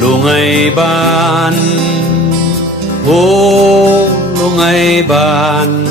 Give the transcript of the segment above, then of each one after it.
Lungayban, oh Lungayban,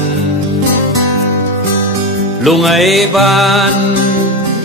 Lungayban,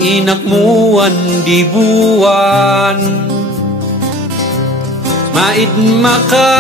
inakmuan di buwan, maid maka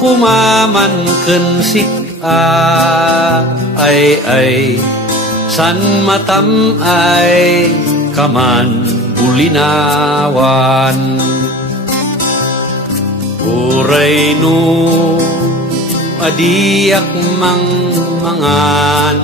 kumaman kensik ay san matam ay kaman bulinawan. Uray no adiak mangan,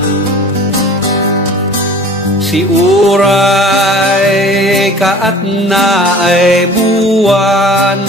si uray kaat na ay buwan,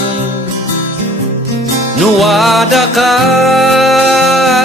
nuwada ka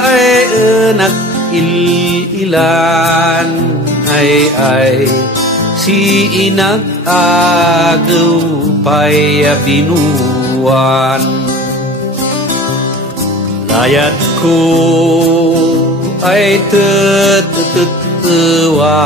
ay enak ilan ay si inag-agaw pa'y binuan. Layat ko ay tututuwa,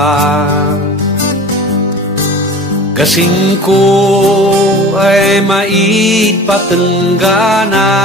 kasing ko ay mait patenggana,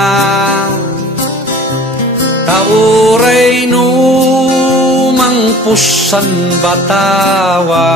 tauray numang pusan batawa,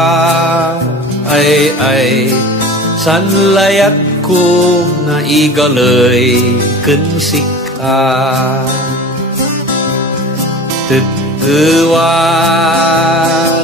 ay san layat ko na igalay kensik tetewa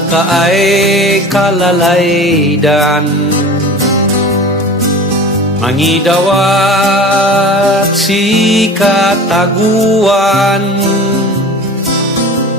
ka ay kalalaydan, mangidawat si kataguan,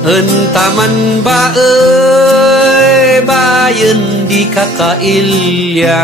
entaman bae bayen di kakailyan,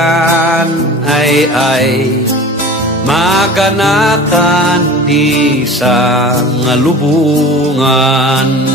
ay maganakan di sa ngalubungan.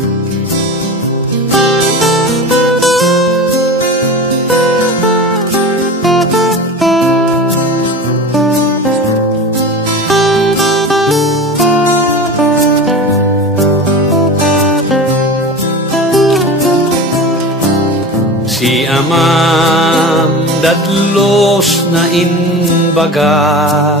Si amam dadlos na inbaga,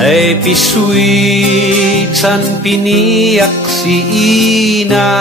ay pisuit san piniyak si ina,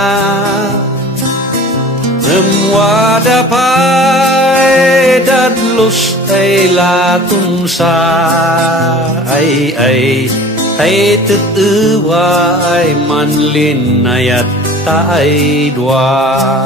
ngemwada pa'y dadlos ay latunsa, ay tetewa ay manlin ayat taay dua.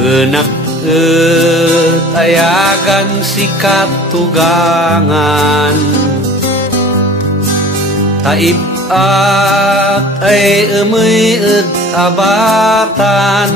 Enak ayagan si katugangan, taib at ay emeet abatan,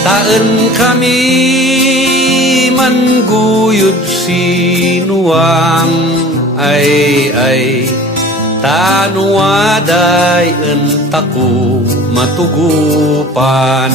taan kami mangguyod sinuang, ay tanuaday entaku matugupan.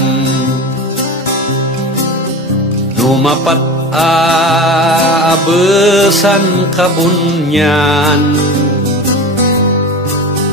Lumapat abesan kabunyan,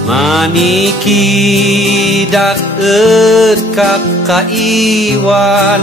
maniki daet kakaiwan,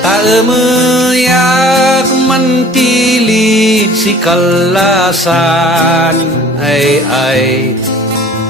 taemeyak mentilid si kalasan, ay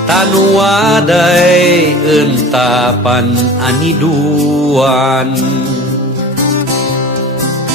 tanuaday entapan aniduan.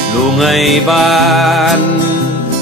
Lungayban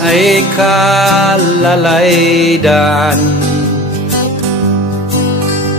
ay kalalaydan,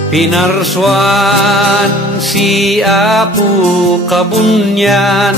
pinarsuan si apu kabunyan,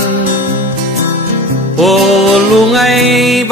o Lungayban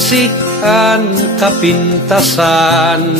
sikan kapintasan,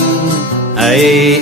ay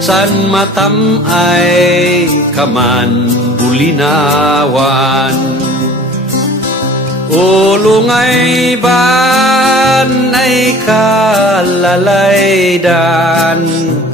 san matam ay kaman bulinawan. Ulungay ban ay kalalaydan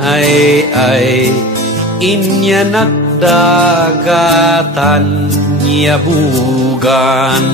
ay inyanak dagatan yabugan.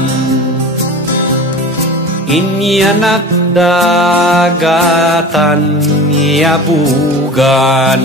Inyanak dagatan yabugan.